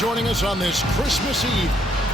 joining us on this Christmas Eve.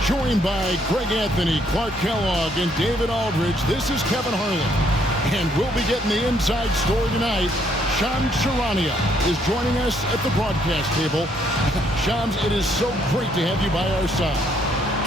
Joined by Greg Anthony, Clark Kellogg, and David Aldridge, this is Kevin Harlan. And we'll be getting the inside story tonight. Shams Charania is joining us at the broadcast table. Shams, it is so great to have you by our side.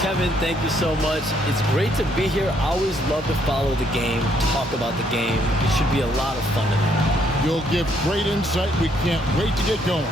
Kevin, thank you so much. It's great to be here. I always love to follow the game, talk about the game. It should be a lot of fun tonight. You'll give great insight. We can't wait to get going.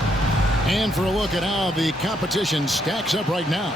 And for a look at how the competition stacks up right now,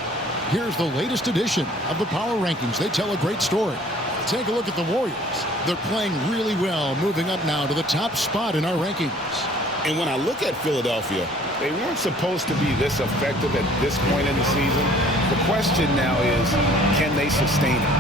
here's the latest edition of the Power Rankings. They tell a great story. Take a look at the Warriors. They're playing really well, moving up now to the top spot in our rankings. And when I look at Philadelphia, they weren't supposed to be this effective at this point in the season. The question now is, can they sustain it?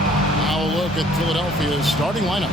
Now a look at Philadelphia's starting lineup.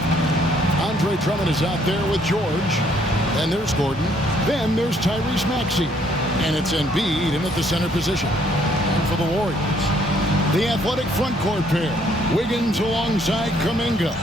Andre Drummond is out there with George. Then there's Gordon. Then there's Tyrese Maxey. And it's Embiid in at the center position. And for the Warriors, the athletic front court pair. Wiggins alongside Kuminga.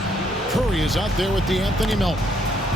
Curry is out there with DeAnthony Melton.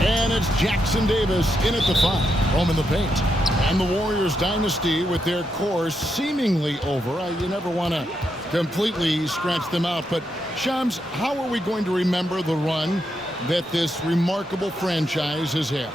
And it's Jackson Davis in at the 5, roaming the paint. And the Warriors dynasty with their core seemingly over. You never want to completely scratch them out. But, Shams, how are we going to remember the run that this remarkable franchise has had?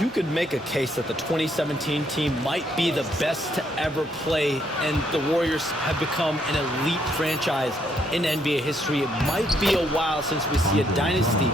You could make a case that the 2017 team might be the best to ever play, and the Warriors have become an elite franchise in NBA history. It might be a while since we see a dynasty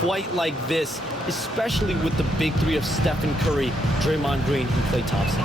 quite like this, especially with the big three of Stephen Curry, Draymond Green, and Klay Thompson.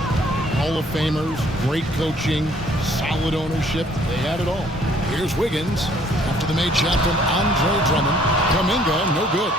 Hall of Famers, great coaching, solid ownership. They had it all. Here's Wiggins after the made shot from Andre Drummond. Kuminga, no good.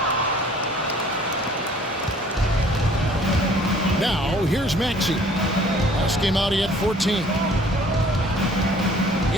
Now, here's Maxey. Last game out, he had 14.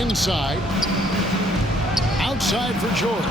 Inside. Outside for George.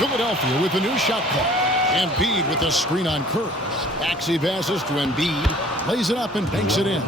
Philadelphia with a new shot clock. Embiid with the screen on Curry. Maxey passes to Embiid. Lays it up and banks it in.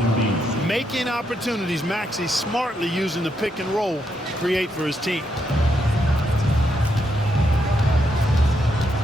Making opportunities. Maxey smartly using the pick and roll to create for his team.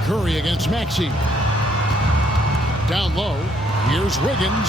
Curry against Maxey. Down low. Here's Wiggins.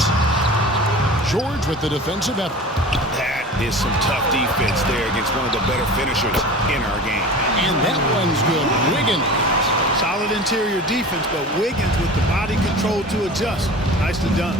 George with the defensive effort. That is some tough defense there against one of the better finishers in our game. And that one's good. Wiggins. Solid interior defense, but Wiggins with the body control to adjust. Nicely done.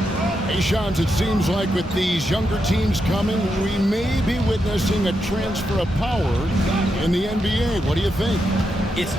Hey, Shams, it seems like with these younger teams coming, we may be witnessing a transfer of power in the NBA. What do you think? It's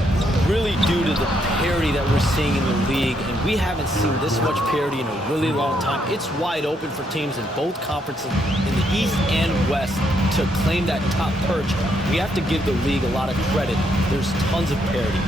really due to the parity that we're seeing in the league, and we haven't seen this much parity in a really long time. It's wide open for teams in both conferences, in the East and West, to claim that top perch. We have to give the league a lot of credit. There's tons of parity.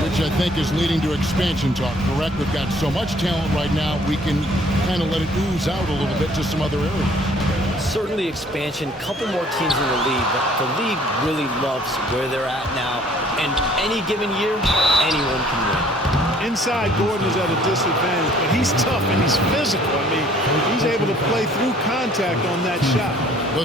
Which I think is leading to expansion talk, correct? We've got so much talent right now, we can kind of let it ooze out a little bit to some other areas. Certainly expansion, couple more teams in the league, but the league really loves where they're at now. And any given year, anyone can win. Inside, Gordon is at a disadvantage, but he's tough and he's physical. I mean, he's able to play through contact on that shot. The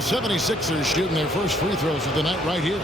76ers shooting their first free throws of the night right here.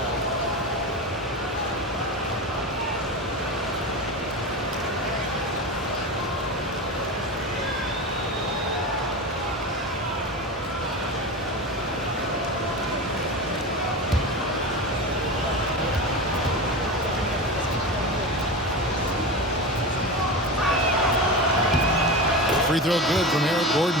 Free throw good from Eric Gordon.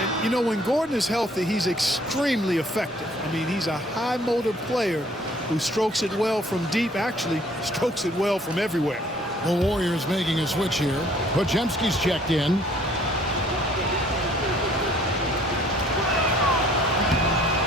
And, you know, when Gordon is healthy, he's extremely effective. I mean, he's a high motor player who strokes it well from deep, actually strokes it well from everywhere. The Warriors making a switch here. Podziemski's checked in.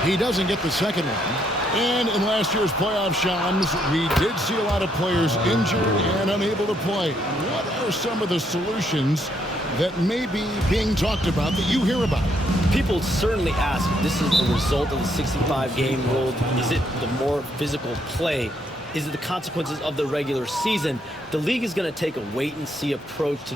He doesn't get the second one. And in last year's playoff, Shams, we did see a lot of players injured and unable to play. What are some of the solutions that may be being talked about that you hear about? People certainly ask, this is a result of the 65-game rule. Is it the more physical play? Is it the consequences of the regular season? The league is going to take a wait-and-see approach to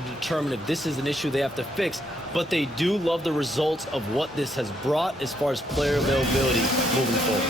determine if this is an issue they have to fix. but they do love the results of what this has brought as far as player availability moving forward.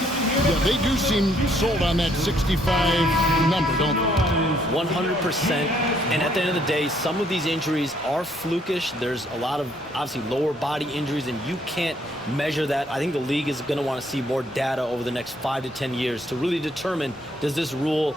Yeah, they do seem sold on that 65 number, don't they? 100%. And at the end of the day, some of these injuries are flukish. There's a lot of, obviously, lower body injuries, and you can't measure that. I think the league is going to want to see more data over the next 5 to 10 years to really determine, does this rule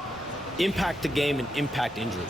impact the game and impact injuries?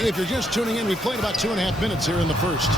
If you're just tuning in, we played about 2.5 minutes here in the first.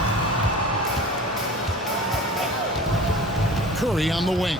Curry on the wing.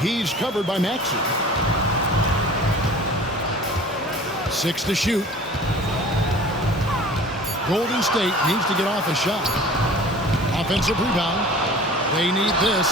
He's covered by Maxey. 6 to shoot. Golden State needs to get off a shot. Offensive rebound. They need this.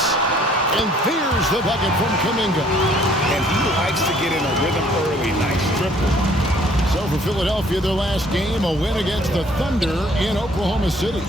And there's the bucket from Kuminga. And he likes to get in a rhythm early. Nice triple. So for Philadelphia, their last game, a win against the Thunder in Oklahoma City.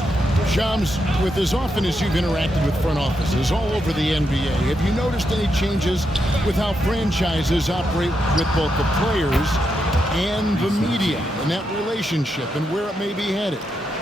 Shams, with as often as you've interacted with front offices all over the NBA, have you noticed any changes with how franchises operate with both the players and the media and that relationship and where it may be headed?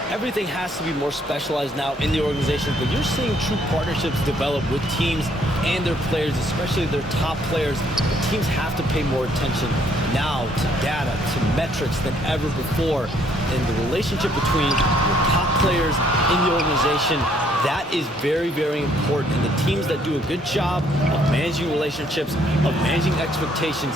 Everything has to be more specialized now in the organization, but you're seeing true partnerships develop with teams and their players, especially their top players. The teams have to pay more attention now to data, to metrics than ever before. And the relationship between your top players in the organization, that is very, very important. And the teams that do a good job of managing relationships, of managing expectations,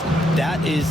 that is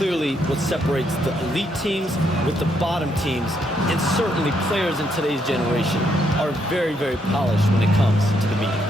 clearly what separates the elite teams with the bottom teams. And certainly players in today's generation are very, very polished when it comes to the media.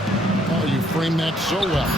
Oh, you framed that so well.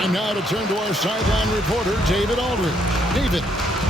Time now to turn to our sideline reporter, David Aldridge. David.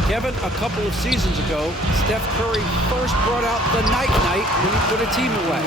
Kevin, a couple of seasons ago, Steph Curry first brought out the night-night when he put a team away.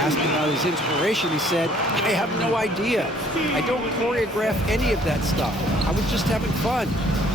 Asked about his inspiration, he said, "I have no idea. I don't choreograph any of that stuff. I was just having fun."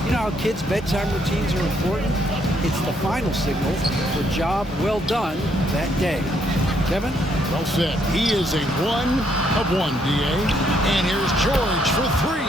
You know how kids' bedtime routines are important? It's the final signal for job well done that day. Kevin? Well said. He is a 1 of 1, D.A. And here's George for 3.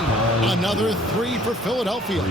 Another 3 for Philadelphia.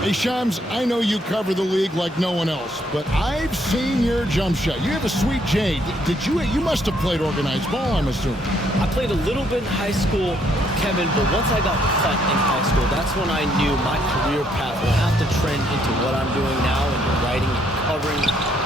Hey, Shams, I know you cover the league like no one else, but I've seen your jump shot. You have a sweet J. You must have played organized ball, I'm assuming. I played a little bit in high school, Kevin, but once I got cut in high school, that's when I knew my career path will have to trend into what I'm doing now and writing and covering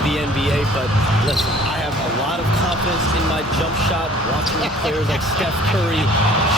the NBA. But listen, I have a lot of confidence in my jump shot, watching the players like Steph Curry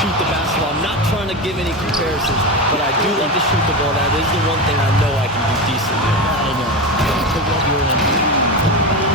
shoot the basketball. I'm not trying to give any comparisons, but I do love to shoot the ball. That is the one thing I know I can do decently. I know. I love your energy.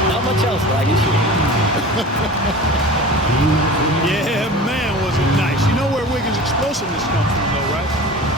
Not much else, but I can shoot. Yeah, man, was it nice. You know where Wiggins' explosiveness comes from, though, right?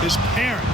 His parent,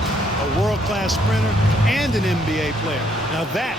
a world-class sprinter and an NBA player. Now that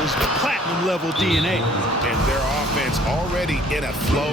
is platinum-level DNA. And their offense already in a flow.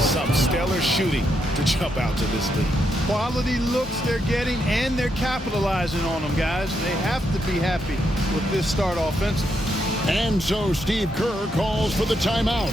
Some stellar shooting to jump out to this league. Quality looks they're getting, and they're capitalizing on them, guys. They have to be happy with this start offensively. And so Steve Kerr calls for the timeout.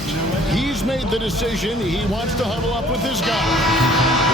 He's made the decision. He wants to huddle up with his guy.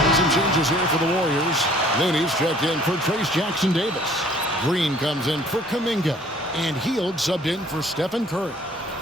And some changes here for the Warriors. Looney's checked in for Trace Jackson-Davis. Green comes in for Kuminga. And Hield subbed in for Stephen Curry.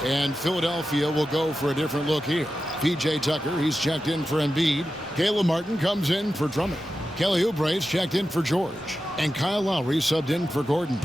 And Philadelphia will go for a different look here. P.J. Tucker, he's checked in for Embiid. Caleb Martin comes in for Drummond. Kelly Oubre's checked in for George. And Kyle Lowry subbed in for Gordon.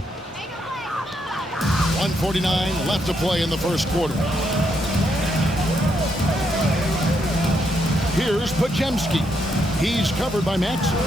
1:49 left to play in the first quarter. Here's Podziemski. He's covered by Maxey.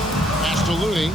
Pass to Looney.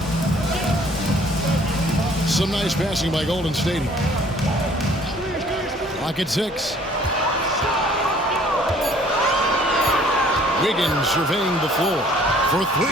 Some nice passing by Golden State. Clock at 6. Wiggins surveying the floor for 3.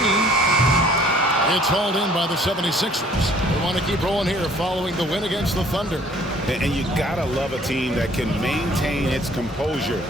It's hauled in by the 76ers. They want to keep rolling here following the win against the Thunder. And you gotta love a team that can maintain its composure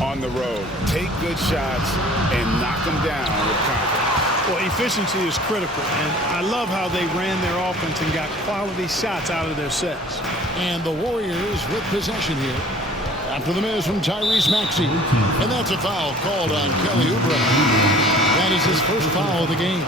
on the road, take good shots, and knock them down with confidence. Well, efficiency is critical, and I love how they ran their offense and got quality shots out of their sets. And the Warriors with possession here. After the miss from Tyrese Maxey. And that's a foul called on Kelly Oubre. That is his first foul of the game.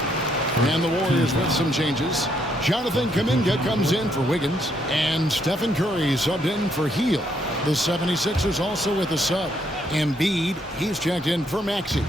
And the Warriors with some changes. Jonathan Kuminga comes in for Wiggins, and Stephen Curry subbed in for Hield. The 76ers also with a sub. Embiid, he's checked in for Maxey.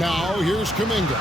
Now here's Kuminga.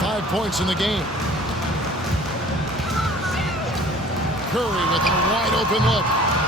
5 points in the game. Curry with a wide open look,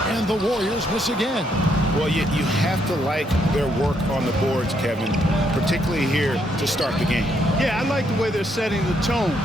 and the Warriors miss again. Well, you have to like their work on the boards, Kevin, particularly here to start the game. Yeah, I like the way they're setting the tone.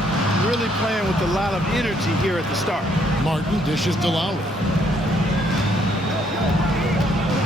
Really playing with a lot of energy here at the start. Martin dishes to Lowry.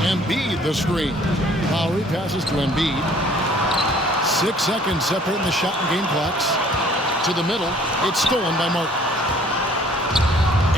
Embiid the screen. Lowry passes to Embiid. 6 seconds separating the shot and game clocks. To the middle. It's stolen by Martin.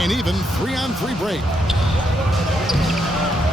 An even 3-on-3 break.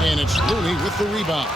And it's Looney with the rebound.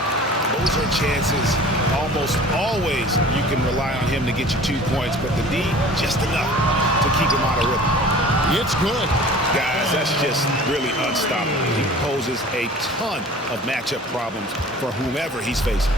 Those are chances almost always you can rely on him to get you 2 points, but the D, just enough to keep him out of rhythm. It's good. Guys, that's just really unstoppable. He poses a ton of matchup problems for whomever he's facing.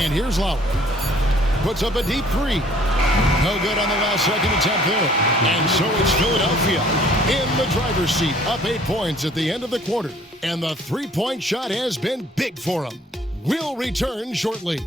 And here's Lowry. Puts up a deep three. No good on the last second attempt there. And so it's Philadelphia in the driver's seat, up 8 points at the end of the quarter. And the three-point shot has been big for them. We'll return shortly.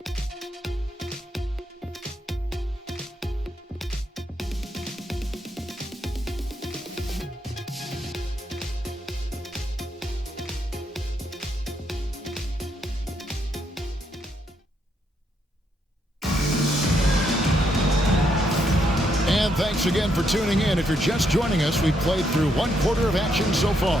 Thanks again for tuning in. If you're just joining us, we've played through 1/4 of action so far.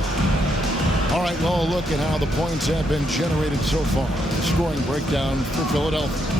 All right, well, look at how the points have been generated so far. The scoring breakdown for Philadelphia.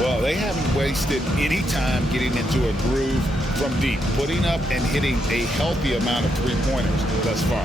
Well, they haven't wasted any time getting into a groove from deep, putting up and hitting a healthy amount of three-pointers thus far.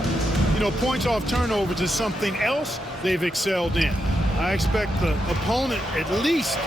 You know, points off turnovers is something else they've excelled in. I expect the opponent at least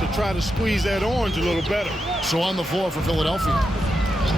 to try to squeeze that orange a little better. So on the floor for Philadelphia,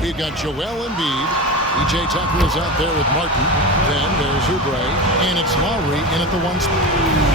we've got Joel Embiid. PJ Tucker is out there with Martin. Then there's Oubre, and it's Lowry in at the 1 spot.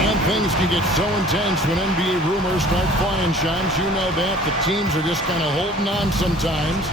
And things can get so intense when NBA rumors start flying, Shams. You know that. The teams are just kind of holding on sometimes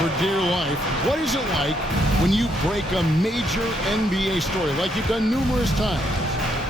for dear life. What is it like when you break a major NBA story, like you've done numerous times?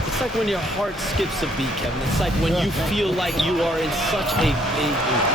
It's like when your heart skips a beat, Kevin. It's like when you feel like you are in such a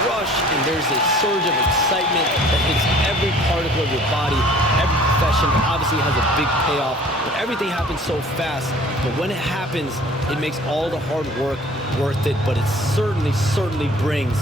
rush and there's a surge of excitement that hits every particle of your body. Every profession obviously has a big payoff, but everything happens so fast. But when it happens, it makes all the hard work worth it, but it certainly brings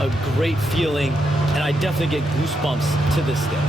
a great feeling, and I definitely get goosebumps to this day.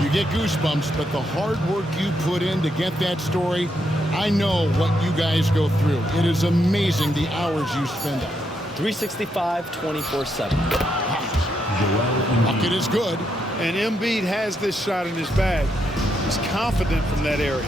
You get goosebumps, but the hard work you put in to get that story, I know what you guys go through. It is amazing the hours you spend on it. 365, 24/7. Bucket is good. And Embiid has this shot in his bag. He's confident from that area.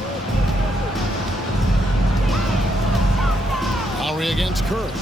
Lowry against Curry.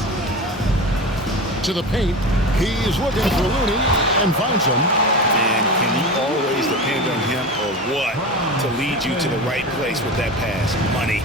To the paint. He is looking for Looney and finds him. And can you always depend on him or what to lead you to the right place with that pass? Money.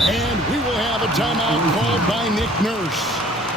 And we will have a timeout called by Nick Nurse.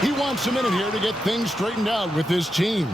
He wants a minute here to get things straightened out with his team.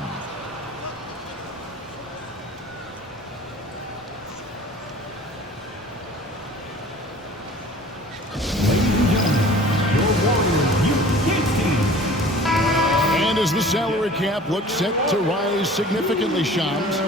And as the salary cap looks set to rise significantly, Shams,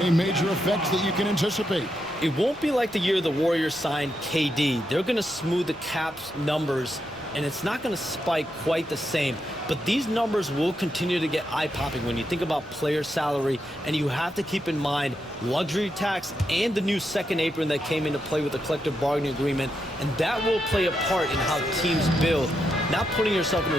any major effects that you can anticipate? It won't be like the year the Warriors signed KD. They're going to smooth the cap's numbers, and it's not going to spike quite the same. But these numbers will continue to get eye-popping when you think about player salary, and you have to keep in mind luxury tax and the new second apron that came into play with the collective bargaining agreement, and that will play a part in how teams build, not putting yourself in a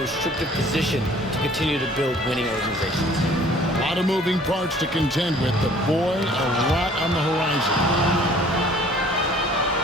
restrictive position to continue to build winning organizations. A lot of moving parts to contend with, but boy, a lot on the horizon.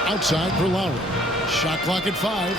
Outside for Lowry. Shot clock at 5.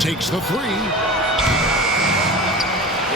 Takes the 3.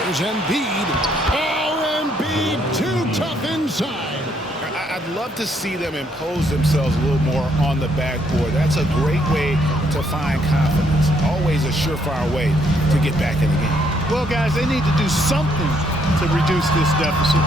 There's Embiid. Oh, Embiid, too tough inside. I I'd love to see them impose themselves a little more on the backboard. That's a great way to find confidence. Always a surefire way to get back in the game. Well, guys, they need to do something to reduce this deficit.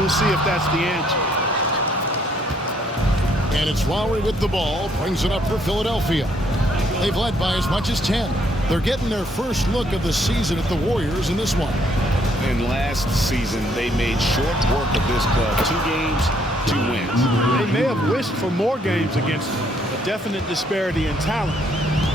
We'll see if that's the answer. And it's Lowry with the ball, brings it up for Philadelphia. They've led by as much as 10. They're getting their first look of the season at the Warriors in this one. And last season, they made short work of this club. 2 games, 2 wins. They may have wished for more games against them. A definite disparity in talent.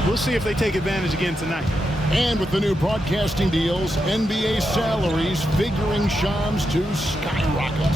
We'll see if they take advantage again tonight. And with the new broadcasting deals, NBA salaries figuring Shams to skyrocket.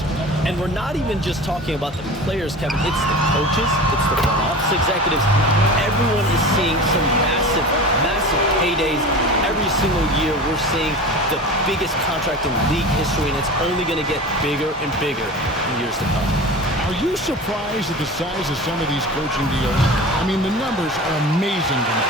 And we're not even just talking about the players, Kevin. It's the coaches. It's the front office executives. Everyone is seeing some massive, massive paydays. Every single year, we're seeing the biggest contract in league history, and it's only going to get bigger and bigger in years to come. Are you surprised at the size of some of these coaching deals? I mean, the numbers are amazing to me.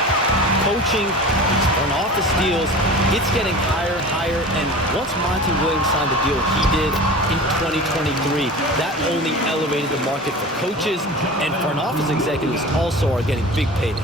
Coaching, these front office deals, it's getting higher and higher. And once Monty Williams signed the deal he did in 2023, that only elevated the market for coaches, and front office executives also are getting big paydays.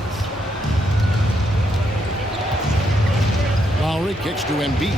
Lowry kicks to Embiid.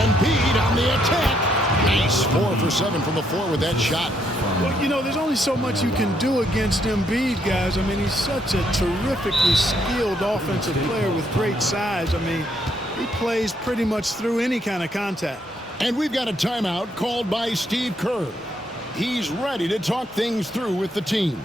Embiid on the attack. Nice 4 for 7 from the floor with that shot. Well, you know, there's only so much you can do against Embiid, guys. I mean, he's such a terrifically skilled offensive player with great size. I mean, he plays pretty much through any kind of contact. And we've got a timeout called by Steve Kerr. He's ready to talk things through with the team.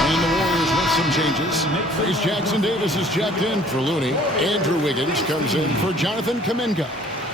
And the Warriors make some changes. Trace Jackson Davis is checked in for Looney. Andrew Wiggins comes in for Jonathan Kuminga.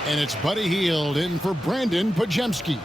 And it's Buddy Hield in for Brandon Podziemski.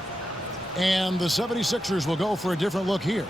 And the 76ers will go for a different look here.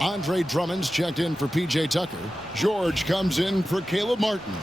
Andre Drummond's checked in for P.J. Tucker. George comes in for Caleb Martin.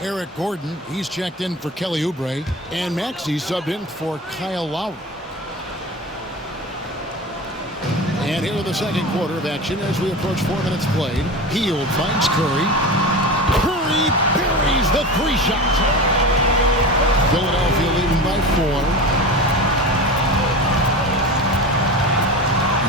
Eric Gordon, he's checked in for Kelly Oubre. And Maxey subbed in for Kyle Lowry. And here in the second quarter of action as we approach 4 minutes played. Hield finds Curry. Curry buries the 3-shot. Philadelphia leading by 4.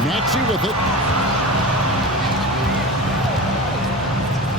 Maxey with it.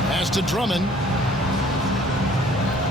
Pass to Drummond.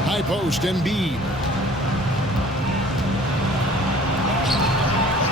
High post, Embiid.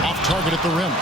Off target at the rim.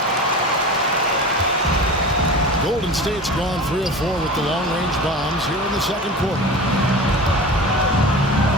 Golden State's gone 3 of 4 with the long-range bombs here in the second quarter.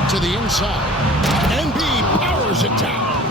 To the inside. Embiid powers it down.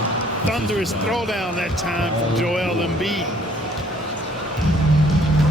Thunderous throwdown that time from Joel Embiid.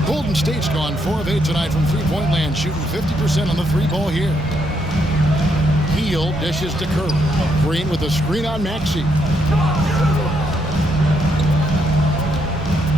Golden State's gone 4 of 8 tonight from three-point land, shooting 50% on the 3-ball here. Hield dishes to Curry. Green with a screen on Maxey.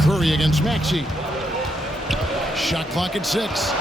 Curry against Maxey. Shot clock at 6.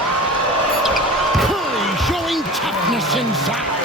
Curry showing toughness inside.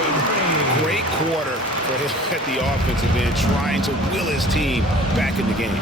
Great quarter for him at the offensive end, trying to will his team back in the game.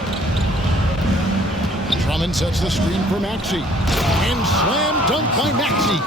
Drummond sets the screen for Maxey. And slam dunk by Maxey.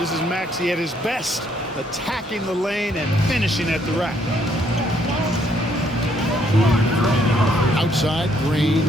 This is Maxey at his best, attacking the lane and finishing at the rack. Outside, Green.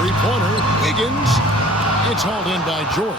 Three-pointer, Wiggins. It's hauled in by George.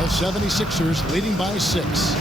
The 76ers leading by 6.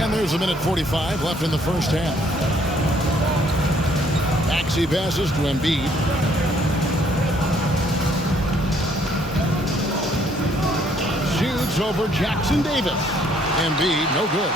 And there's a minute 45 left in the first half. Maxey passes to Embiid. Shoots over Jackson Davis. Embiid, no good.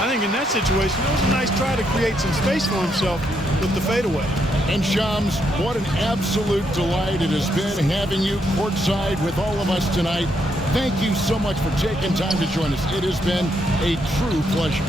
I think in that situation, it was a nice try to create some space for himself with the fadeaway. And Shams, what an absolute delight it has been having you courtside with all of us tonight. Thank you so much for taking time to join us. It has been a true pleasure.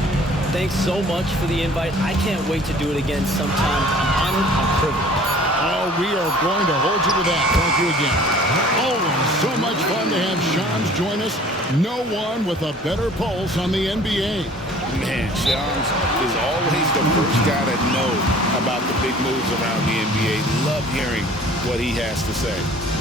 Thanks so much for the invite. I can't wait to do it again sometime. I'm honored. I'm privileged. Oh, we are going to hold you to that. Thank you again. Always so much fun to have Shams join us. No one with a better pulse on the NBA. Man, Shams is always the first guy to know about the big moves around the NBA. Love hearing what he has to say.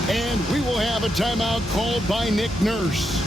And we will have a timeout called by Nick Nurse.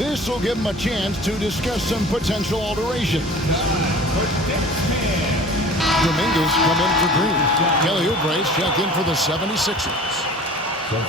This will give them a chance to discuss some potential alterations. Dominguez come in for Green. Kelly Oubre's checked in for the 76ers. Well,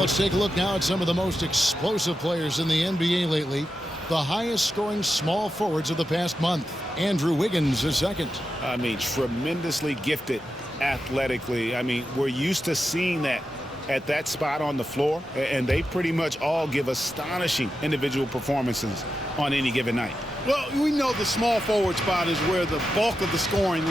let's take a look now at some of the most explosive players in the NBA lately. The highest scoring small forwards of the past month. Andrew Wiggins is second. I mean, tremendously gifted athletically. I mean, we're used to seeing that at that spot on the floor, and they pretty much all give astonishing individual performances on any given night. Well, we know the small forward spot is where the bulk of the scoring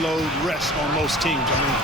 load rests on most teams. I mean,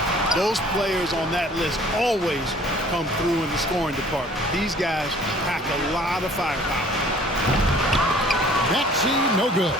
those players on that list always come through in the scoring department. These guys pack a lot of firepower. Maxey, no good.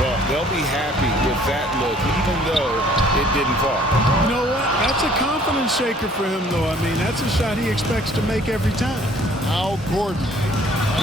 Well, they'll be happy with that look, even though it didn't fall. You know what? That's a confidence shaker for him, though. I mean, that's a shot he expects to make every time. Now Gordon.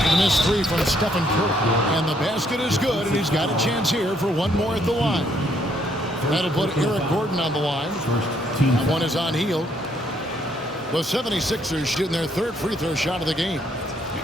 The missed three from Stephen Curry. And the basket is good, and he's got a chance here for one more at the line. That'll put Eric Gordon on the line. That one is on heel. The 76ers shooting their third free throw shot of the game.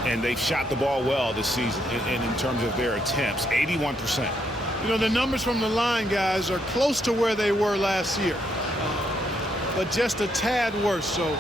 And they've shot the ball well this season in terms of their attempts, 81%. You know, the numbers from the line, guys, are close to where they were last year. But just a tad worse, so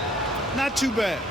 not too bad.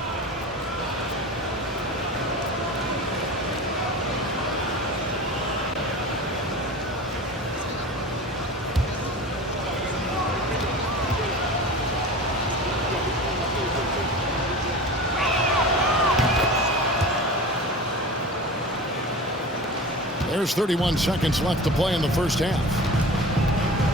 There's 31 seconds left to play in the first half.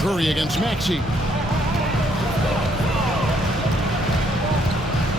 Curry against Maxey.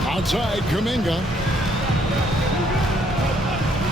Outside, Kuminga.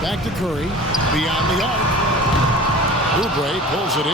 Back to Curry. Beyond the arc. Oubre pulls it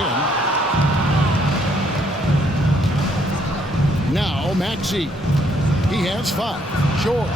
in. Now Maxey. He has 5. Short.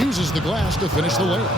Uses the glass to finish the layup.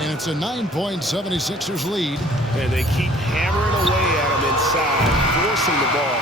And it's a 9-point 76ers lead. And they keep hammering away at him inside, forcing the ball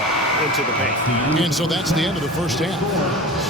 into the paint. And so that's the end of the first half.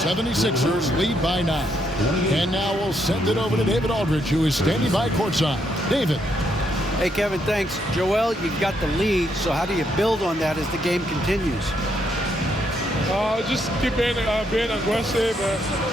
76ers lead by 9. And now we'll send it over to David Aldridge, who is standing by courtside. David. Hey, Kevin, thanks. Joel, you got the lead, so how do you build on that as the game continues? Just keep being aggressive.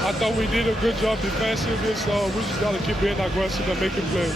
I thought we did a good job defensively, so we just got to keep being aggressive and making plays.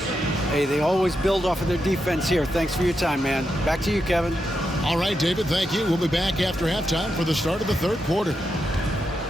Hey, they always build off of their defense here. Thanks for your time, man. Back to you, Kevin. All right, David, thank you. We'll be back after halftime for the start of the third quarter.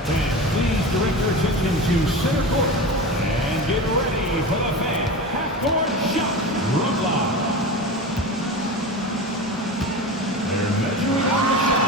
Please direct your attention to center court and get ready for the fan half-court shot from live. They're measuring on the shot.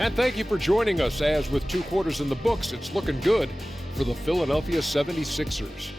And thank you for joining us, as with 2 quarters in the books, it's looking good for the Philadelphia 76ers.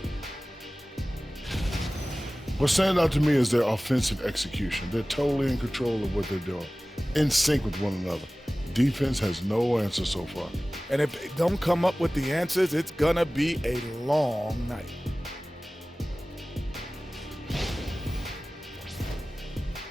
What stands out to me is their offensive execution. They're totally in control of what they're doing, in sync with one another. Defense has no answer so far. And if they don't come up with the answers, it's gonna be a long night.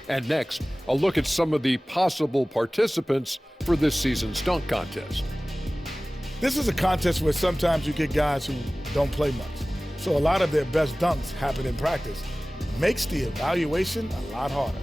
And next, a look at some of the possible participants for this season's dunk contest. This is a contest where sometimes you get guys who don't play much. So a lot of their best dunks happen in practice. Makes the evaluation a lot harder.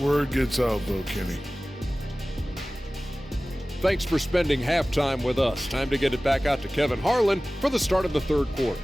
Word gets out, though, Kenny. Thanks for spending halftime with us. Time to get it back out to Kevin Harlan for the start of the third quarter.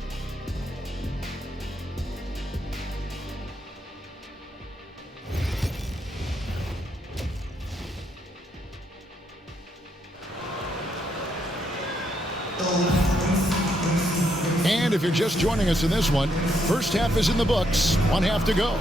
And if you're just joining us in this one, first half is in the books. 1 half to go.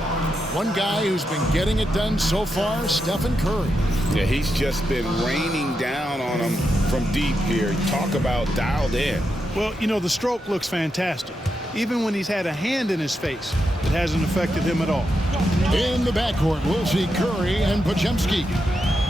One guy who's been getting it done so far, Stephen Curry. Yeah, he's just been raining down on him from deep here. Talk about dialed in. Well, you know, the stroke looks fantastic. Even when he's had a hand in his face, it hasn't affected him at all. In the backcourt, we'll see Curry and Podziemski.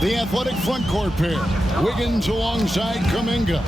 The athletic front court pair. Wiggins alongside Kuminga.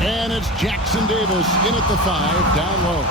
And it's Jackson Davis in at the 5, down low.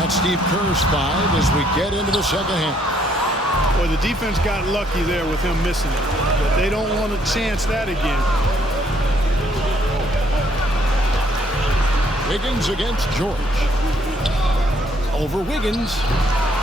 That's Steve Kerr's 5 as we get into the second half. Boy, the defense got lucky there with him missing it. But they don't want to chance that again. Wiggins against George. Over Wiggins.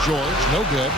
George, no good.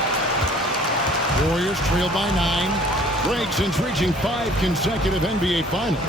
Warriors trail by 9. Greg, since reaching 5 consecutive NBA Finals,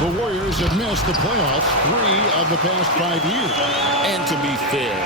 the Warriors have missed the playoffs 3 of the past 5 years. And to be fair,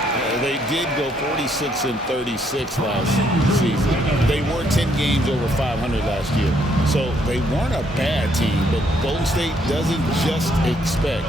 they did go 46-36 last season. They were 10 games over 500 last year. So they weren't a bad team, but Golden State doesn't just expect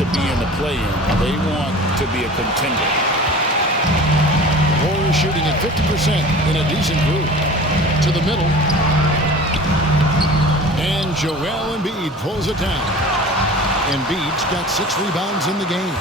to be in the play-in. They want to be a contender. Warriors shooting at 50% in a decent group. To the middle. And Joel Embiid pulls it down. Embiid's got 6 rebounds in the game.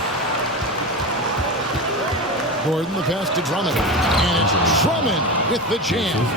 Gordon, the pass to Drummond. And it's Drummond with the jam.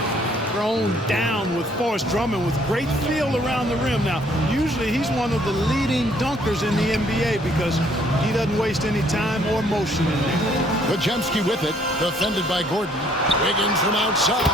Thrown down with Forrest Drummond with great feel around the rim. Now, usually he's one of the leading dunkers in the NBA because he doesn't waste any time or motion in there. Podziemski with it, defended by Gordon. Wiggins from outside,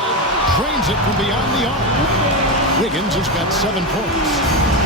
drains it from beyond the arc. Wiggins has got 7 points.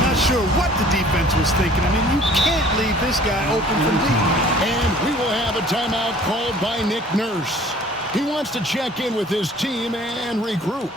Not sure what the defense was thinking. I mean, you can't leave this guy open from deep. And we will have a timeout called by Nick Nurse. He wants to check in with his team and regroup.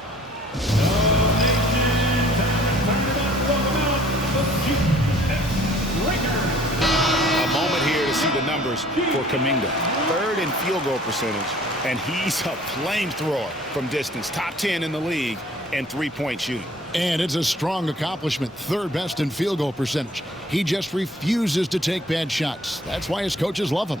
For Kuminga, 3rd in field goal percentage, and he's a flamethrower from distance. Top 10 in the league in 3-point shooting. And it's a strong accomplishment. 3rd best in field goal percentage. He just refuses to take bad shots. That's why his coaches love him.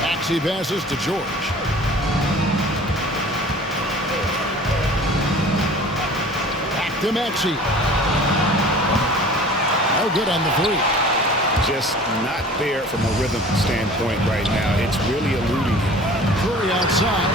Maxey passes to George. To Maxey. No good on the 3. Just not there from a rhythm standpoint right now. It's really eluding him. Curry outside.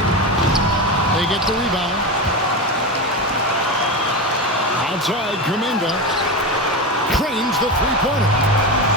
They get the rebound. Outside, Kuminga cranes the 3-pointer.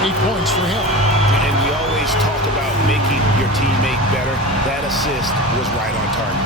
8 points for him. And we always talk about making your teammate better. That assist was right on target.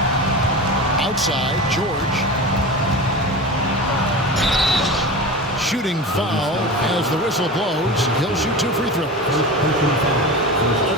Outside, George. Shooting foul as the whistle blows. He'll shoot 2 free throws.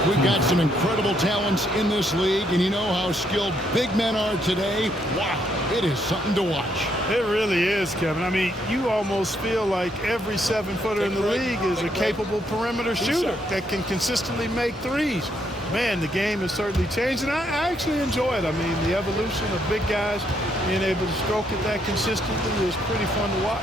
We've got some incredible talents in this league, and you know how skilled big men are today. Wow, it is something to watch. It really is, Kevin. I mean, you almost feel like every 7-footer in the league is a capable perimeter shooter that can consistently make threes. Man, the game has certainly changed, and I actually enjoy it. I mean, the evolution of big guys being able to stroke it that consistently is pretty fun to watch.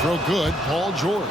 Throw good, Paul George.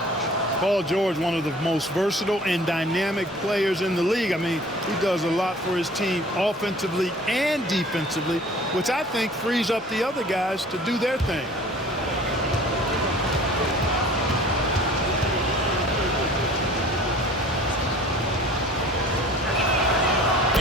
Paul George, one of the most versatile and dynamic players in the league. I mean, he does a lot for his team offensively and defensively, which I think frees up the other guys to do their thing.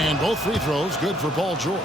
And both free throws good for Paul George.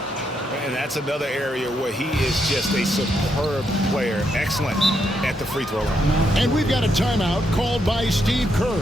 And that's another area where he is just a superb player. Excellent at the free throw line. And we've got a timeout called by Steve Kerr.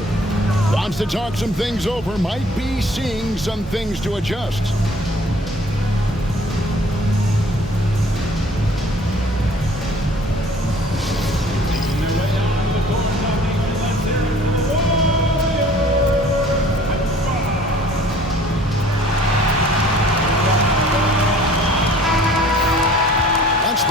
Wants to talk some things over. Might be seeing some things to adjust.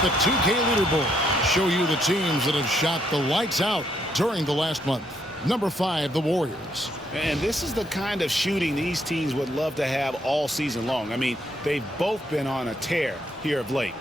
The 2K leaderboard. Show you the teams that have shot the lights out during the last month. Number 5, the Warriors. And this is the kind of shooting these teams would love to have all season long. I mean, they've both been on a tear here of late.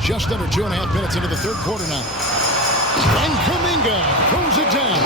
Just under 2.5 minutes into the 3rd quarter now. And Kuminga throws it down.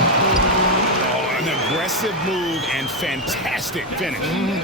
Oh, an aggressive move and fantastic finish.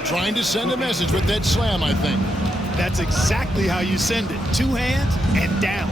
Trying to send a message with that slam, I think. That's exactly how you send it. 2 hands and down.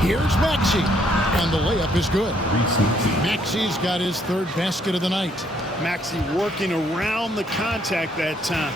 Here's Maxey, and the layup is good. Maxey's got his 3rd basket of the night. Maxey working around the contact that time.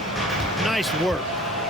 Nice work.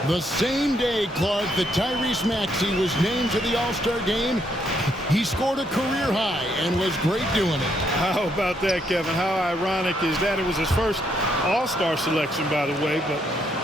The same day, Clark, that Tyrese Maxey was named to the All-Star game, he scored a career high and was great doing it. How about that, Kevin? How ironic is that? It was his first All-Star selection, by the way, but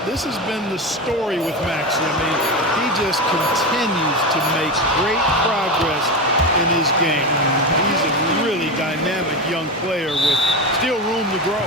this has been the story with Maxey. I mean, he just continues to make great progress in his game. He's a really dynamic young player with still room to grow.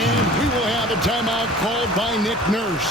And we will have a timeout called by Nick Nurse.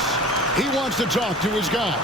He wants to talk to his guys.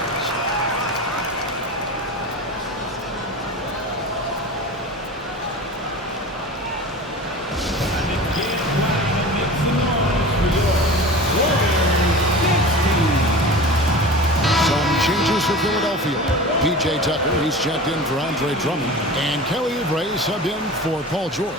For Philadelphia, P.J. Tucker, he's checked in for Andre Drummond, and Kelly Oubre subbed in for Paul George.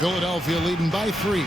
Philadelphia leading by 3.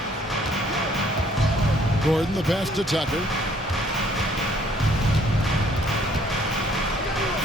Gordon, the pass to Tucker.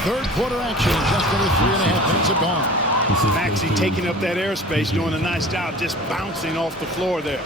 3rd quarter action, just under 3.5 minutes have gone. Maxey taking up that airspace, doing a nice job, just bouncing off the floor there.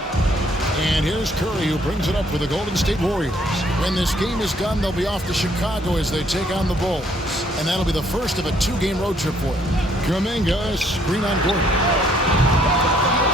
And here's Curry, who brings it up for the Golden State Warriors. When this game is done, they'll be off to Chicago as they take on the Bulls. And that'll be the first of a 2-game road trip for them. Kuminga, screen on Gordon.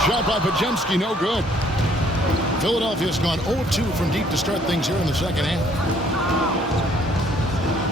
Shot by Podziemski, no good. Philadelphia's gone 0-2 from deep to start things here in the second half.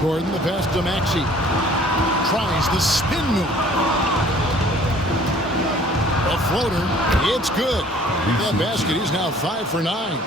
Gordon, the pass to Maxey. Tries the spin move. A floater. It's good. That basket, he's now 5 for 9.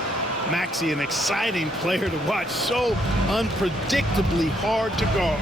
Maxey, an exciting player to watch. So unpredictably hard to guard.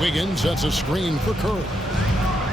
Wiggins sets a screen for Curry.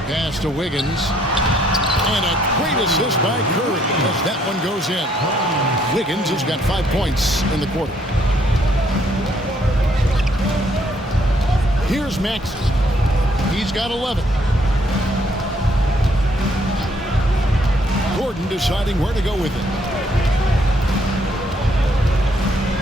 Pass to Wiggins. And a great assist by Curry as that one goes in. Wiggins has got 5 points in the quarter. Here's Maxey. He's got 11. Gordon deciding where to go with it.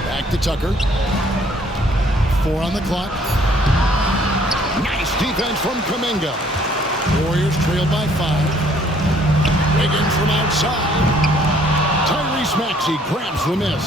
Back to Tucker. 4 on the clock. Nice defense from Kuminga. Warriors trail by 5. Wiggins from outside. Tyrese Maxey grabs the miss.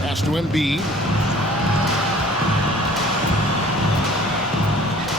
Pass to Embiid.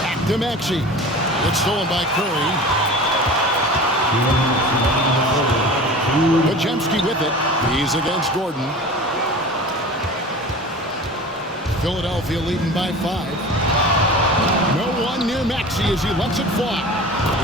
Back to Maxey. It's stolen by Curry. Podziemski with it. He's against Gordon. Philadelphia leading by 5. No one near Maxey as he lets it fly.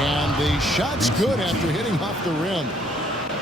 And the shot's good after hitting off the rim.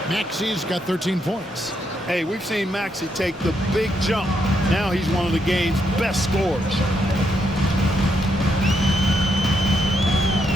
Maxey's got 13 points. Hey, we've seen Maxey take the big jump. Now he's one of the game's best scorers.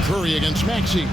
Curry against Maxey.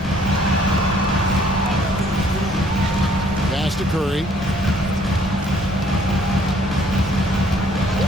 Pass to Curry.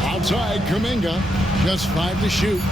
Outside, Kuminga. Just 5 to shoot.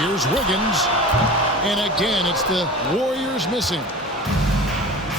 Here's Wiggins. And again, it's the Warriors missing.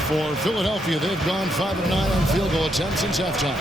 For Philadelphia, they've gone 5 of 9 on field goal attempts since halftime.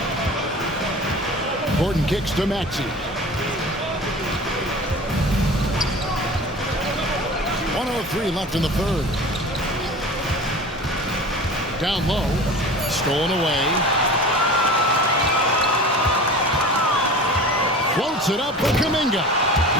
Gordon kicks to Maxey. 1:03 left in the third. Down low. Stolen away. Floats it up for Kuminga.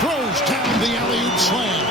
Throws down the alley-oop slam.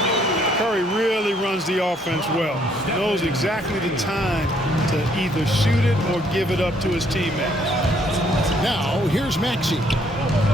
Curry really runs the offense well. Knows exactly the time to either shoot it or give it up to his teammate. Now, here's Maxey.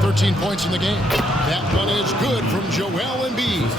13 points in the game. That one is good from Joel Embiid.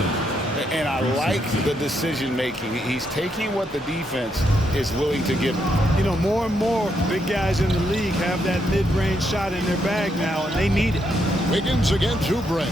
And I like the decision-making. He's taking what the defense is willing to give him. You know, more and more big guys in the league have that mid-range shot in their bag now, and they need it. Wiggins against Oubre.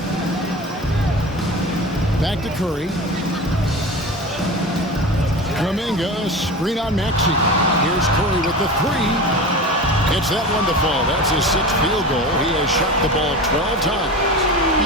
Back to Curry. Kuminga, screen on Maxey. Here's Curry with the 3. Hits that one to fall. That's his 6th field goal. He has shot the ball 12 times.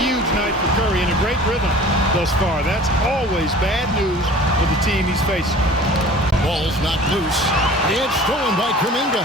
Huge night for Curry and a great rhythm thus far. That's always bad news for the team he's facing. Ball's knocked loose. It's stolen by Kuminga.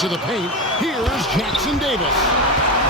To the paint. Here's Jackson Davis.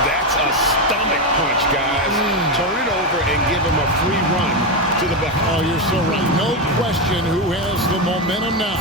That's a stomach punch, guys. Turn it over and give him a free run to the back. Oh, you're so right. No question who has the momentum now.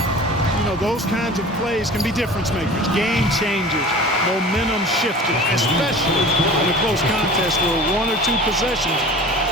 You know, those kinds of plays can be difference makers, game changers, momentum shifters, especially in a close contest where 1 or 2 possessions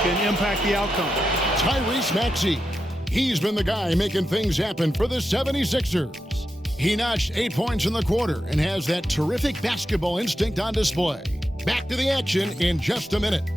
can impact the outcome. Tyrese Maxey. He's been the guy making things happen for the 76ers. He notched 8 points in the quarter and has that terrific basketball instinct on display. Back to the action in just a minute.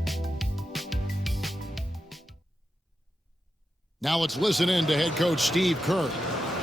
Now let's listen in to head coach Steve Kerr.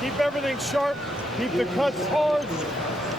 Keep everything sharp. Keep the cuts hard.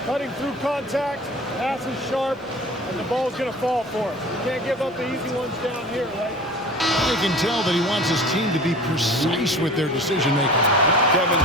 Cutting through contact. Passes sharp. And the ball's going to fall for us. You can't give up the easy ones down here, right? You can tell that he wants his team to be precise with their decision-making. Kevin,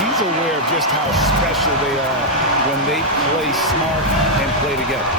he's aware of just how special they are when they play smart and play together.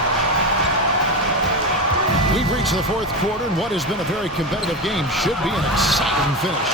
We've reached the 4th quarter, and what has been a very competitive game should be an exciting finish.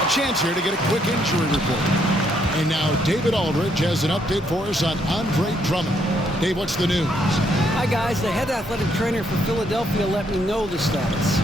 A chance here to get a quick injury report. And now David Aldridge has an update for us on Andre Drummond. Dave, what's the news? Hi, guys. The head athletic trainer for Philadelphia let me know the status.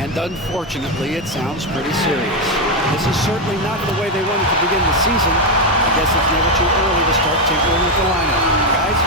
And unfortunately, it sounds pretty serious. This is certainly not the way they wanted to begin the season. I guess it's never too early to start tinkering with the lineup. Guys?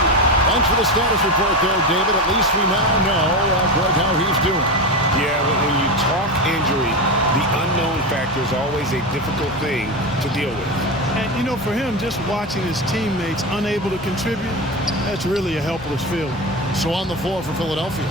Thanks for the status report there, David. At least we now know, Greg, how he's doing. Yeah, when you talk injury, the unknown factor is always a difficult thing to deal with. And, you know, for him, just watching his teammates unable to contribute, that's really a helpless feeling. So on the floor for Philadelphia,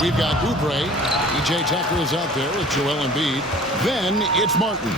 we've got Oubre. PJ Tucker is out there with Joel Embiid. Then it's Martin.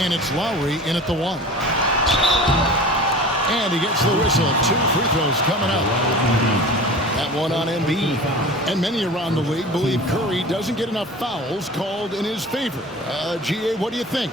And it's Lowry in at the 1. And he gets the whistle. 2 free throws coming up. That one on Embiid. And many around the league believe Curry doesn't get enough fouls called in his favor. GA, what do you think?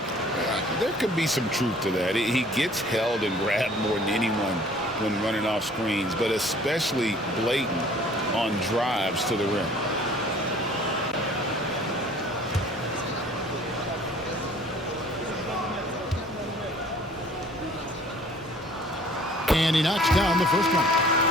There could be some truth to that. He gets held and grabbed more than anyone when running off screens, but especially blatant on drives to the rim. And he knocks down the first one.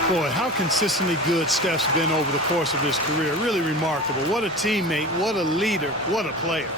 Boy, how consistently good Steph's been over the course of his career. Really remarkable. What a teammate, what a leader, what a player.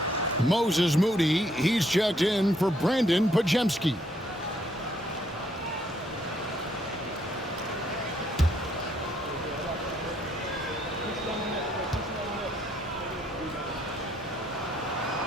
Moses Moody, he's checked in for Brandon Podziemski.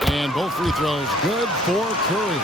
And both free throws good for Curry.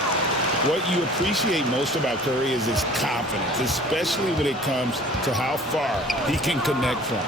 What you appreciate most about Curry is his confidence, especially when it comes to how far he can connect from.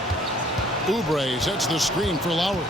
Oubre sets the screen for Lowry.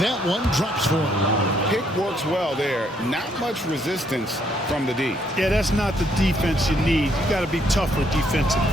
That one drops for him. Pick works well there. Not much resistance from the D. Yeah, that's not the defense you need. You got to be tougher defensively.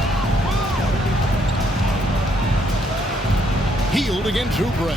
Healed against Oubre.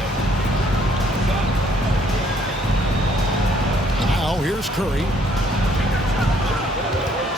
Now here's Curry.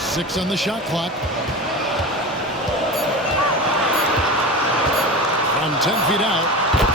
6 on the shot clock. From 10 feet out,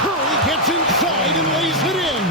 Curry gets inside and lays it in.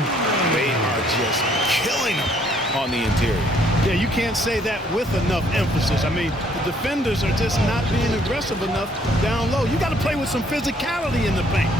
They are just killing him on the interior. Yeah, you can't say that with enough emphasis. I mean, the defenders are just not being aggressive enough down low. You got to play with some physicality in the paint.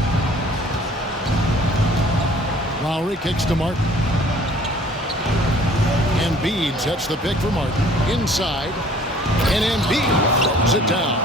Lowry kicks to Martin. Embiid sets the pick for Martin. Inside. And Embiid throws it down.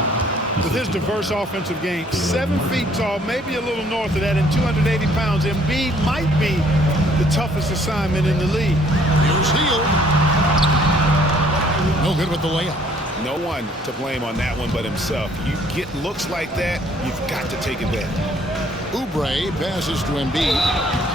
With his diverse offensive game, 7 feet tall, maybe a little north of that, and 280 pounds, Embiid might be the toughest assignment in the league. Here's Hield. No good with the layup. No one to blame on that one but himself. You get looks like that, you've got to take advantage. Oubre passes to Embiid,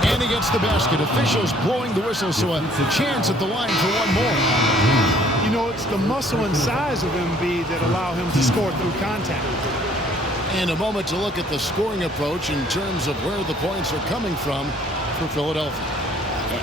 and he gets the basket. Officials blowing the whistle, so a chance at the line for one more. You know, it's the muscle and size of Embiid that allow him to score through contact. And a moment to look at the scoring approach in terms of where the points are coming from for Philadelphia.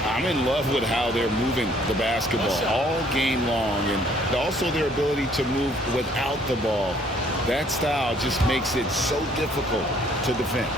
I'm in love with how they're moving the basketball all game long, and also their ability to move without the ball. That style just makes it so difficult to defend.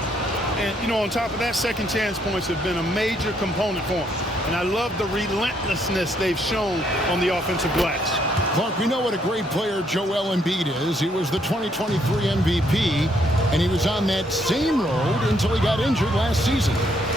And, you know, on top of that, second chance points have been a major component for them. And I love the relentlessness they've shown on the offensive glass. Clark, we know what a great player Joel Embiid is. He was the 2023 MVP, and he was on that same road until he got injured last season.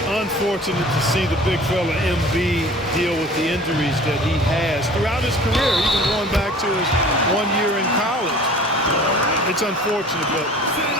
Unfortunate to see the big fella Embiid deal with the injuries that he has throughout his career, even going back to his 1 year in college. It's unfortunate, but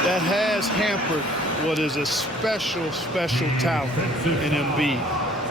that has hampered what is a special, special talent in Embiid.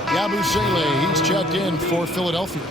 Yabusele, he's checked in for Philadelphia.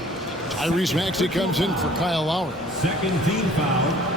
Tyrese Maxey comes in for Kyle Lowry. Second team foul.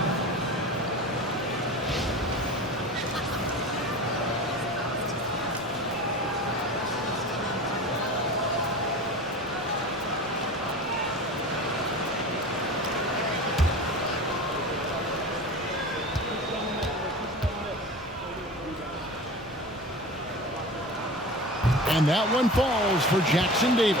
And that one falls for Jackson Davis.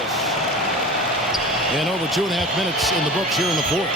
And over 2.5 minutes in the books here in the fourth.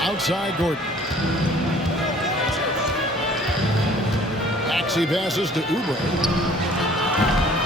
Outside Gordon. Maxey passes to Oubre.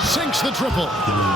Sinks the triple.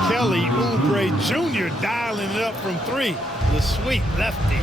Kelly Oubre Jr. dialing it up from three. The sweet lefty.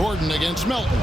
Gordon against Melton.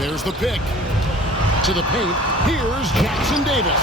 There's the pick. To the paint. Here's Jackson Davis.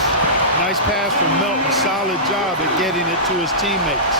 Nice pass from Melton. Solid job at getting it to his teammates.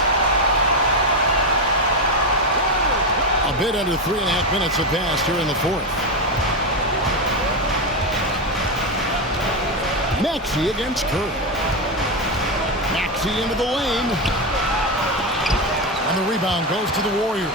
A bit under 3.5 minutes have passed here in the fourth. Maxey against Curry. Maxey into the lane. And the rebound goes to the Warriors.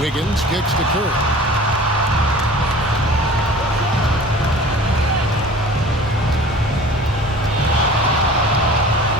Wiggins kicks to Curry.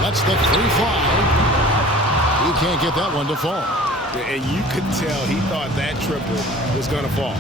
Lets the three fly. He can't get that one to fall. And you could tell he thought that triple was going to fall.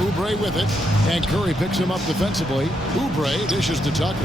Oubre with it, and Curry picks him up defensively. Oubre dishes to Tucker.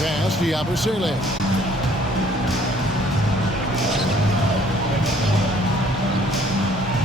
Pass to Yabusele.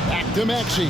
Back to Maxey.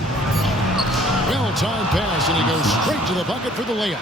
Well-timed pass, and he goes straight to the bucket for the layup.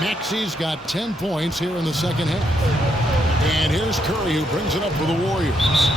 Maxey's got 10 points here in the second half. And here's Curry, who brings it up for the Warriors.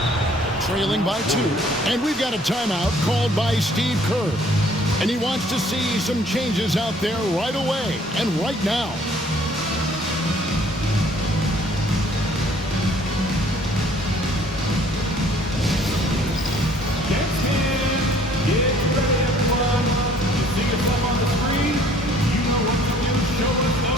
Trailing by 2. And we've got a timeout called by Steve Kerr. And he wants to see some changes out there right away and right now.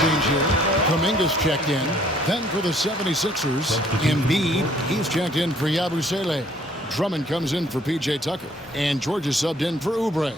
Change here. Kuminga's checked in. Then for the 76ers, Embiid, he's checked in for Yabusele. Drummond comes in for P.J. Tucker. And George is subbed in for Oubre.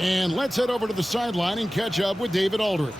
And let's head over to the sideline and catch up with David Aldridge.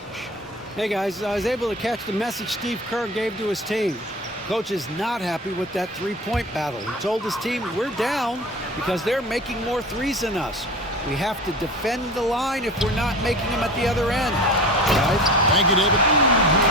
Hey, guys, I was able to catch the message Steve Kerr gave to his team. Coach is not happy with that three-point battle. He told his team, we're down because they're making more threes than us. We have to defend the line if we're not making them at the other end. Guys? Thank you, David.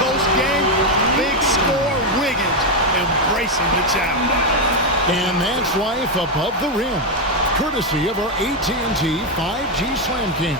Close game, big score, Wiggins embracing the challenge. And that's life above the rim, courtesy of our AT&T 5G Slam King.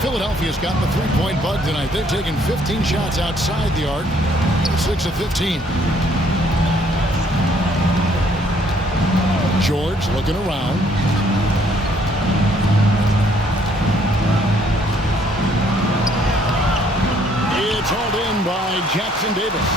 Philadelphia's gotten the three-point bug tonight. They've taken 15 shots outside the arc, 6 of 15. George looking around. It's hauled in by Jackson Davis.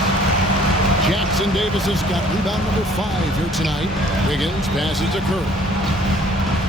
Jackson Davis has got rebound number 5 here tonight. Wiggins passes to Curry.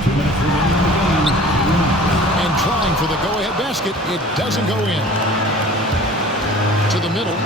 2 minutes remaining in the game. And trying for the go-ahead basket. It doesn't go in. To the middle.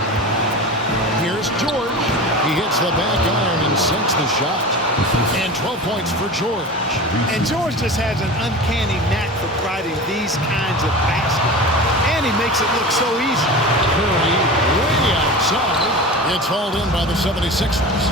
Here's George. He hits the back iron and sinks the shot. And 12 points for George. And George just has an uncanny knack for providing these kinds of baskets. And he makes it look so easy. Curry way outside. It's hauled in by the 76ers.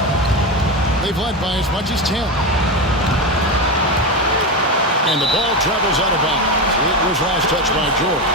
They've led by as much as 10. And the ball travels out of bounds. It was last touched by George.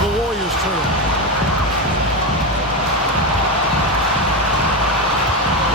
The Warriors trail.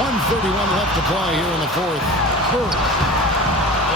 1:31 left to play here in the fourth. Curry.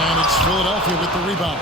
And it's Philadelphia with the rebound.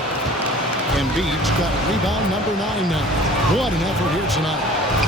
Embiid's got rebound number 9 now. What an effort here tonight.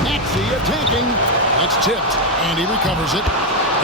Maxey attacking. It's tipped, and he recovers it.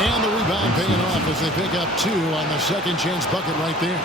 And the rebound paying off as they pick up 2 on the second chance bucket right there.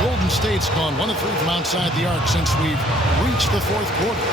Golden State's gone 1 of 3 from outside the arc since we've reached the fourth quarter.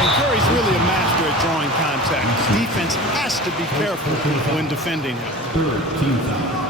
And Curry's really a master at drawing contact. Defense has to be careful when defending him. Third team foul.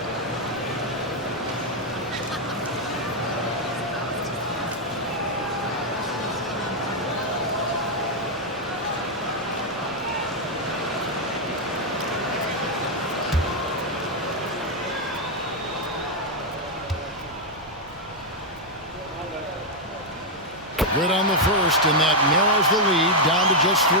Good on the first, and that narrows the lead down to just 3.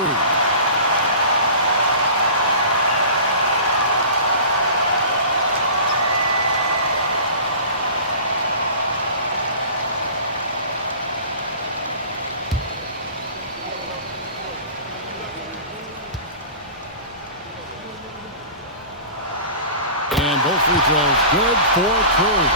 And both free throws good for Curry.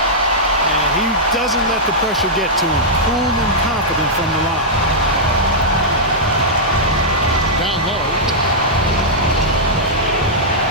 And he doesn't let the pressure get to him. Cool and confident from the line. Down low.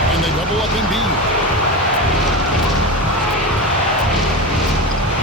And they double up Embiid.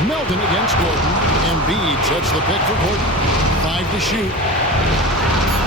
Melton against Gordon. Embiid sets the pick for Gordon. 5 to shoot.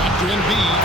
After Embiid.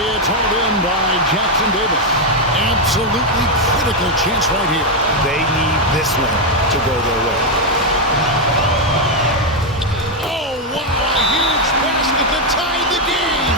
It's hauled in by Jackson Davis. Absolutely critical chance right here. They need this one to go their way. Oh, wow, a huge basket to tie the game.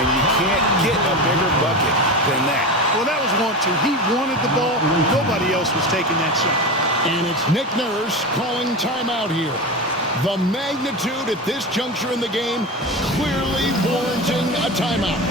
And you can't get a bigger bucket than that. Well, that was 1-2. He wanted the ball. Nobody else was taking that shot. And it's Nick Nurse calling timeout here. The magnitude at this juncture in the game clearly warranting a timeout.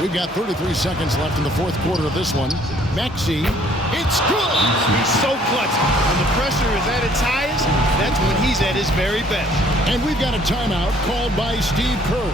We've got 33 seconds left in the fourth quarter of this one. Maxey, it's good. He's so clutch. When the pressure is at its highest, that's when he's at his very best. And we've got a timeout called by Steve Kerr.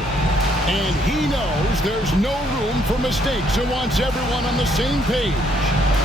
And he knows there's no room for mistakes and wants everyone on the same page.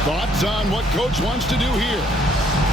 Thoughts on what Coach wants to do here?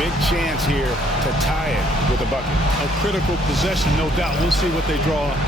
Big chance here to tie it with a bucket. A critical possession, no doubt. We'll see what they draw up.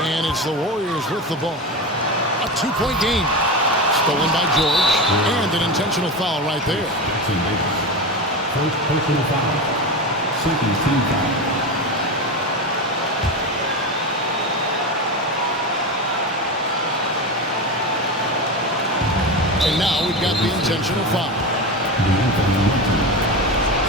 And it's the Warriors with the ball. A 2-point game. Stolen by George. And an intentional foul right there. First personal foul. Second team foul. And now we've got the intentional foul.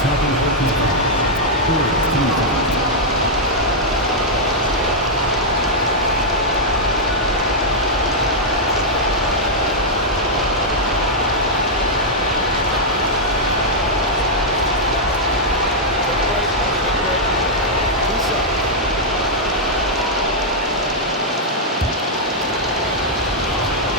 Second personal foul. Third team foul.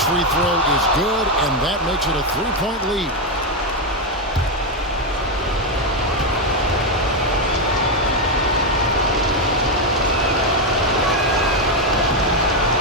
First free throw is good, and that makes it a 3-point lead.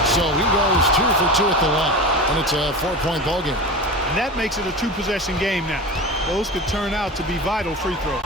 So he goes 2 for 2 at the line, and it's a 4-point ball game. And that makes it a 2-possession game now. Those could turn out to be vital free throws.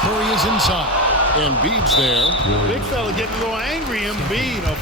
Curry is inside. Embiid's there. Big fella getting a little angry. Embiid, a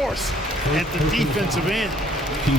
force at the defensive end.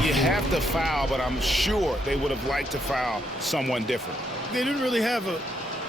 You have to foul, but I'm sure they would have liked to foul someone different. They didn't really have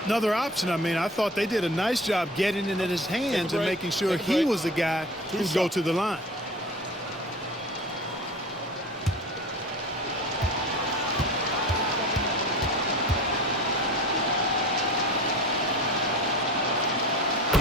another option. I mean, I thought they did a nice job getting it in his hands and making sure he was the guy who'd go to the line.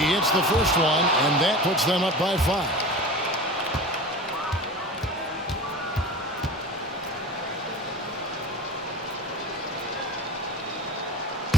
He hits the first one, and that puts them up by 5.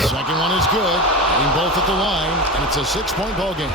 Second one is good. Getting both at the line, and it's a 6-point ball game.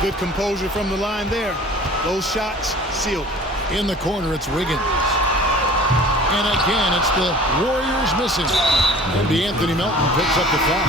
Good composure from the line there. Those shots sealed. In the corner, it's Wiggins. And again, it's the Warriors missing. And Anthony Melton picks up the foul.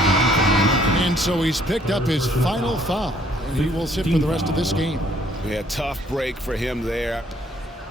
And so he's picked up his final foul. And he will sit for the rest of this game. Yeah, tough break for him there.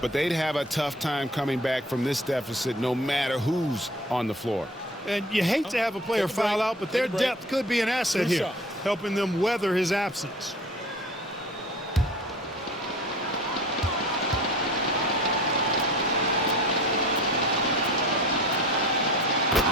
But they'd have a tough time coming back from this deficit no matter who's on the floor. And you hate to have a player foul out, but their depth could be an asset here, helping them weather his absence.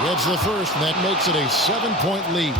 Gets the first, and that makes it a 7-point lead.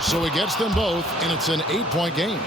So he gets them both, and it's an 8-point game.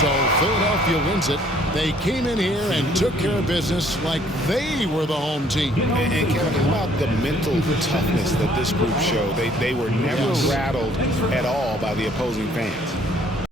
So Philadelphia wins it. They came in here and took care of business like they were the home team. And Kevin, how about the mental toughness that this group showed? They were never rattled at all by the opposing fans.